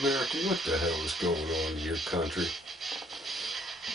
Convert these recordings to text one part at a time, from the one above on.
America, what the hell is going on in your country?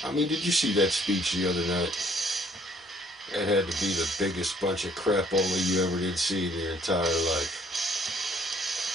I mean, did you see that speech the other night? That had to be the biggest bunch of crapola you ever did see in your entire life.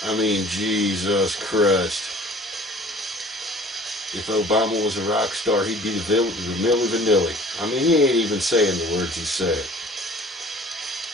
I mean, Jesus Christ. If Obama was a rock star, he'd be the Milli Vanilli. I mean, he ain't even saying the words he said.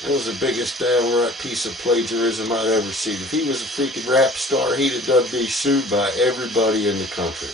That was the biggest downright piece of plagiarism I'd ever seen. If he was a freaking rap star, he'd have done be sued by everybody in the country.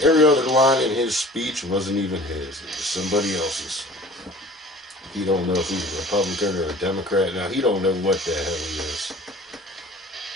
Every other line in his speech wasn't even his. It was somebody else's. He don't know if he's a Republican or a Democrat. Now, he don't know what the hell he is.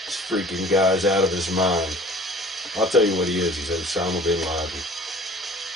This freaking guy's out of his mind. I'll tell you what he is. He's Osama bin Laden.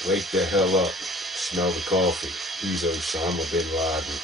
Wake the hell up. Smell the coffee. He's Osama bin Laden.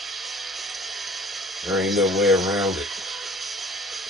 There ain't no way around it.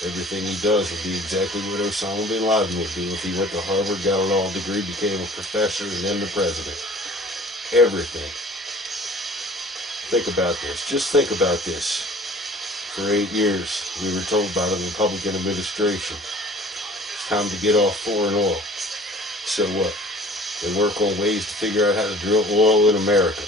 Everything he does would be exactly what Osama bin Laden would do if he went to Harvard, got a law degree, became a professor, and then the president. Everything. Think about this. Just think about this. For 8 years, we were told by the Republican administration, it's time to get off foreign oil. So what? They work on ways to figure out how to drill oil in America.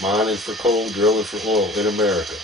Mining for coal, drilling for oil in America.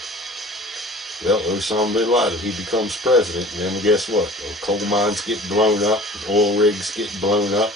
Well, Osama bin Laden, he becomes president, and then guess what? Coal mines get blown up, oil rigs get blown up.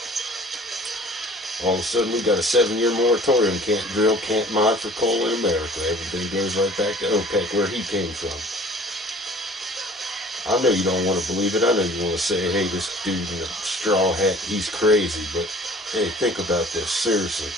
All of a sudden, we got a 7-year moratorium. Can't drill, can't mine for coal in America. Everything goes right back to OPEC, where he came from. I know you don't want to believe it. I know you want to say, hey, this dude in a straw hat, he's crazy. But, hey, think about this, seriously.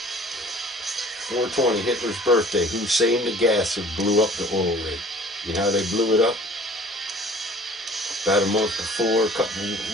420, Hitler's birthday, Hussein the Gasser blew up the oil rig. You know how they blew it up? About a month before, a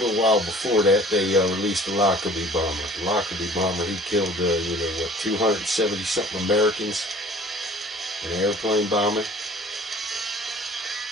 little while before that, they released the Lockerbie bomber. The Lockerbie bomber, he killed, 270-something Americans in an airplane bombing.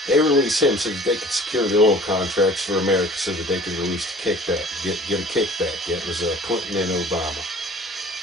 They released him so that they could secure the oil contracts for America so that they could release the kickback, get a kickback. That was Clinton and Obama.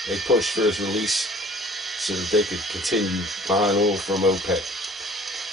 They pushed for his release so that they could continue buying oil from OPEC.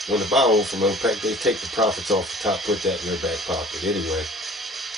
When they buy oil from OPEC, they take the profits off the top, put that in their back pocket. Anyway,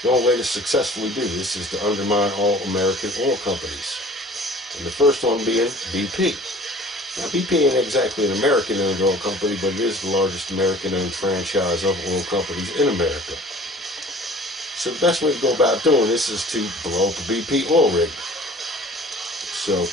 the only way to successfully do this is to undermine all American oil companies. And the first one being BP. Now, BP ain't exactly an American-owned oil company, but it is the largest American-owned franchise of oil companies in America. So the best way to go about doing this is to blow up a BP oil rig. So,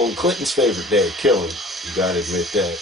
on Clinton's favorite day, killing, you gotta admit that.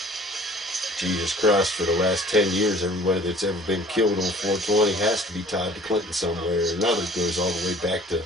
Jesus Christ, for the last 10 years, everybody that's ever been killed on 420 has to be tied to Clinton somewhere or another. It goes all the way back to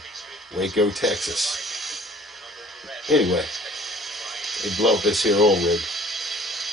Waco, Texas. Anyway, they blow up this here oil rig.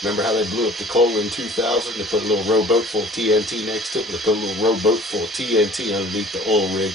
Remember how they blew up the coal in 2000? They put a little rowboat full of TNT next to it. They put a little rowboat full of TNT underneath the oil rig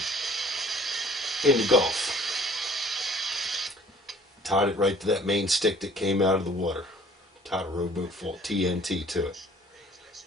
in the Gulf. Tied it right to that main stick that came out of the water. Tied a rowboat full of TNT to it.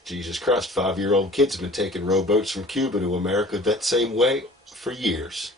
Jesus Christ, 5-year-old kids have been taking rowboats from Cuba to America that same way for years.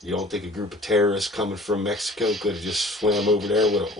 You don't think a group of terrorists coming from Mexico could have just swam over there with a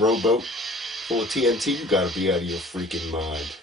rowboat full of TNT? You gotta be out of your freaking mind.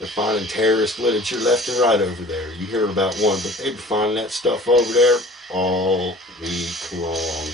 They're finding terrorist literature left and right over there. You hear about one, but they've been finding that stuff over there all week long.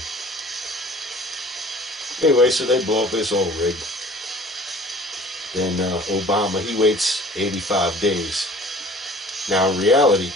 Anyway, so they blow up this oil rig. Then Obama, he waits 85 days. Now, in reality,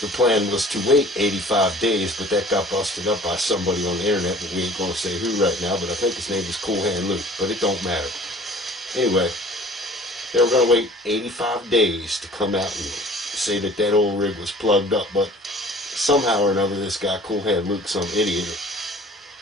the plan was to wait 85 days, but that got busted up by somebody on the internet, but we ain't going to say who right now, but I think his name is Cool Hand Luke, but it don't matter. Anyway, they were going to wait 85 days to come out and say that that oil rig was plugged up, but somehow or another, this guy, Cool Hand Luke, some idiot,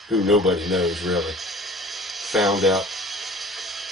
who nobody knows really, found out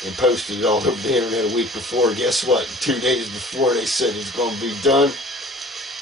and posted it all over the internet a week before. Guess what? 2 days before they said it's going to be done,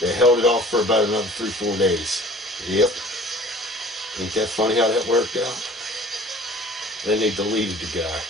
they held it off for about another 3-4 days. Yep. Ain't that funny how that worked out? Then they deleted the guy.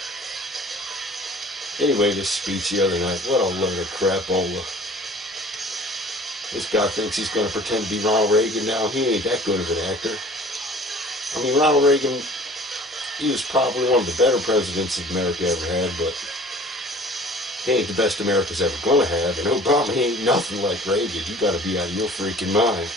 Anyway, this speech the other night, what a load of crapola. This guy thinks he's going to pretend to be Ronald Reagan now. He ain't that good of an actor. I mean, Ronald Reagan, he was probably one of the better presidents that America ever had, but He ain't the best America's ever gonna have, and Obama, he ain't nothing like Reagan. You gotta be out of your freaking mind.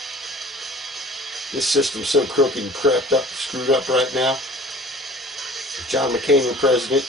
This system's so crooked and screwed up right now. If John McCain were president,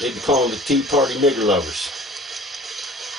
they'd be calling the Tea Party nigger lovers.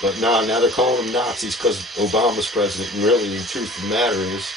But now they're calling them Nazis because Obama's president, and really the truth of the matter is,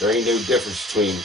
there ain't no difference between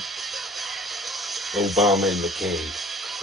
Obama and McCain.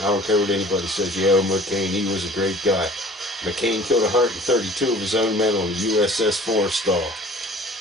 I don't care what anybody says. Yeah, McCain, he was a great guy. McCain killed 132 of his own men on the USS Forrestal.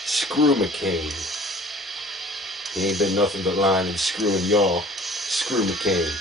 Screw McCain. He ain't been nothing but lying and screwing y'all. Screw McCain.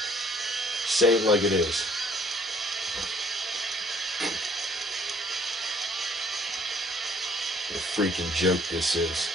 Say it like it is. What a freaking joke this is.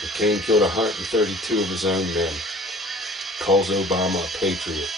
McCain killed 132 of his own men. Calls Obama a patriot.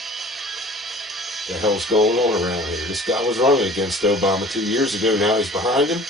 The hell's going on around here? This guy was running against Obama 2 years ago. Now he's behind him.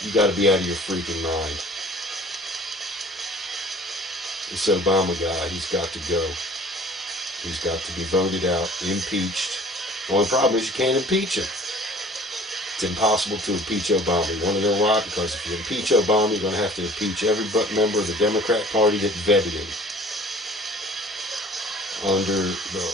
You got to be out of your freaking mind. This Obama guy, he's got to go. He's got to be voted out, impeached. The only problem is you can't impeach him. It's impossible to impeach Obama. You want to know why? Because if you impeach Obama, you're going to have to impeach every member of the Democrat Party that vetted him. Under the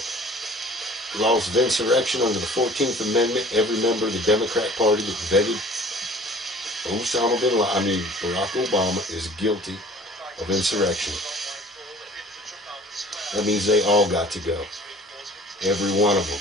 laws of insurrection, under the 14th Amendment, every member of the Democrat Party that vetted Barack Obama is guilty of insurrection. That means they all got to go. Every one of them.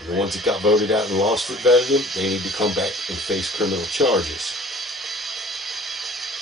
And the ones that got voted out and lost that vetted him, they need to come back and face criminal charges.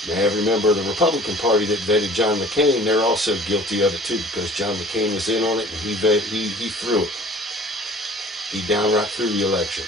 Now, every member of the Republican Party that vetted John McCain, they're also guilty of it too, because John McCain was in on it and he threw it. He downright threw the election.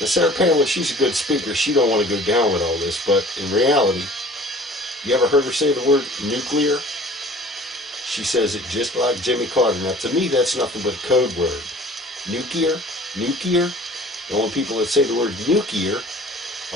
Now, Sarah Palin, she's a good speaker. She don't want to go down with all this, but in reality, you ever heard her say the word nuclear? She says it just like Jimmy Carter. Now, to me, that's nothing but a code word. Nuclear. The only people that say the word nuclear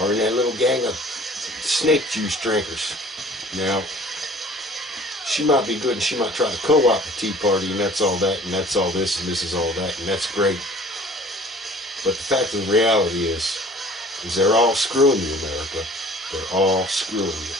are in that little gang of snake juice drinkers. Now, she might be good and she might try to co-opt the Tea Party, and that's all that, and that's all this, and this is all that, and that's great. But the fact of the reality is they're all screwing you, America. They're all screwing you.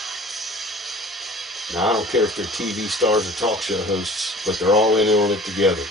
Now, I don't care if they're TV stars or talk show hosts, but they're all in on it together.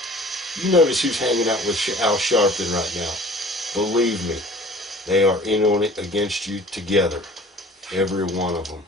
You notice who's hanging out with Al Sharpton right now. Believe me, they are in on it against you together. Every one of them.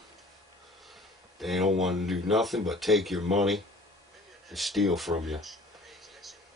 They don't want to do nothing but take your money and steal from you.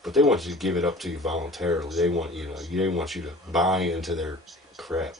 But they want you to give it up to you voluntarily. They want they want you to buy into their crap.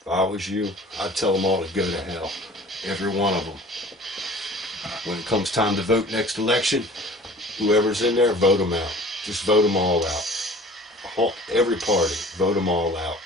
If I was you, I'd tell them all to go to hell. Every one of them. When it comes time to vote next election, whoever's in there, vote them out. Just vote them all out. Every party, vote them all out.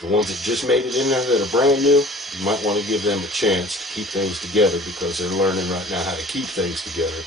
The ones that just made it in there that are brand new, you might want to give them a chance to keep things together because they're learning right now how to keep things together.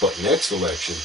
But next election,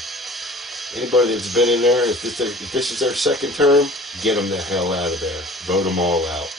anybody that's been in there, if this is their second term, get them the hell out of there. Vote them all out.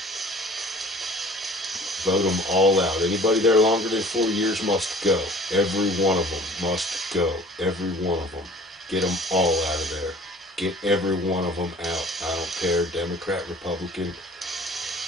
Vote them all out. Anybody there longer than 4 years must go. Every one of them must go. Every one of them. Get them all out of there. Get every one of them out. I don't care, Democrat, Republican.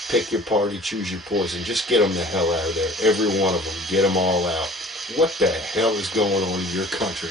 Pick your party, choose your poison. Just get them the hell out of there. Every one of them. Get them all out. What the hell is going on in your country?